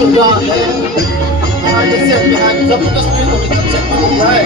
lùa đấy hai cái xiềng thì hai cái dấp cái suy của mình sẽ không đấy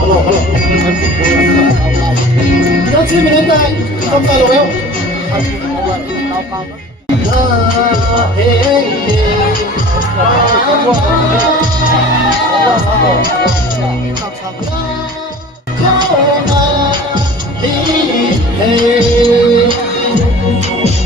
hello nó chỉ mình đến đây không phải đâu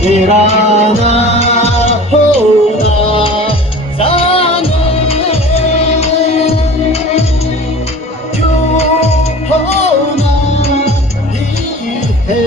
तेरा ना होना जाने क्यों होना ही है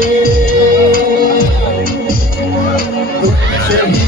तुझसे ही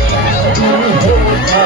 होता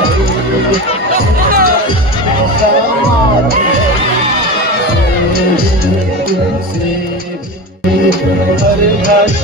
हर घड़ी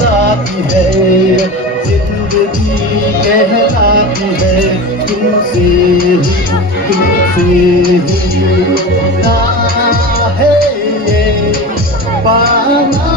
साथी है जिंदगी कहलाती है तुमसे ही ना है ये पाना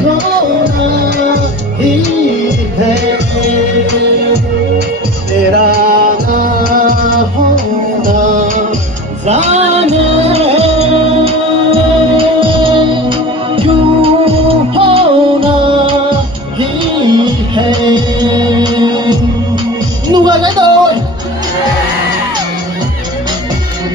खोना ही है तेरा ना होना जाने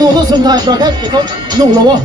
nụ nó sinh thái bracket thì có nụ rồi không?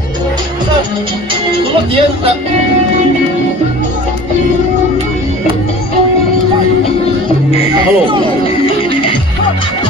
Nó tiến ạ. Hello.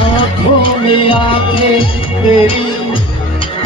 आँखों में आँखें तेरी,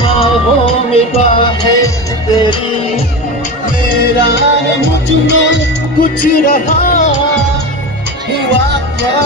बाहों में बाहें तेरी, मेरा मुझ में कुछ रहा हुआ क्या?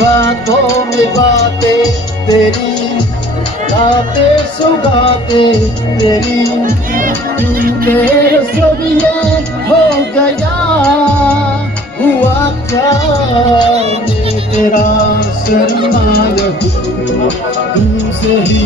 बातों में बातें तेरी, बातें सौगातें तेरी, मेरे सब ये हो गया हुआ क्या? मैं तेरा सरमाया हूँ, तुमसे ही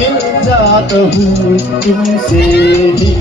मिल जाता हूँ, तुमसे ही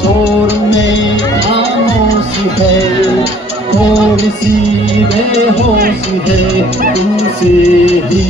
शोर में खामोश है, थोड़ी सी बेहोश है, तुमसे ही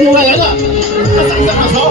như vậy đó nó sẵn sàng là số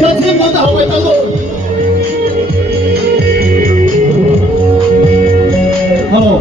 nó thêm một tàu về tàu luôn hello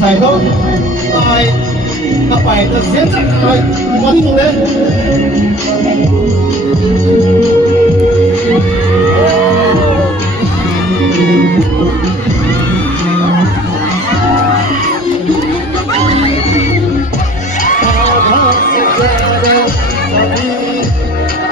sài không ai các bài ta diễn ra rồi quan trọng đấy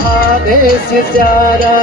आधे से ज्यादा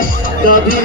कभी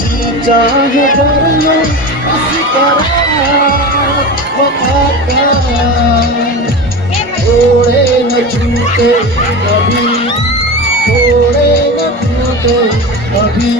जी चाहे वरना इसी तरह वफादार थोड़े न छूटे कभी थोड़े न छूटे कभी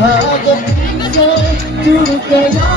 धागा से जुड़ गया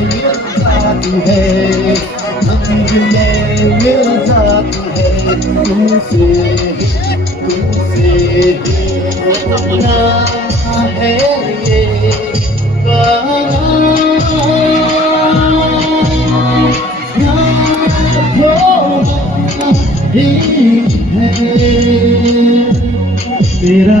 तेरा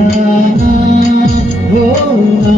होना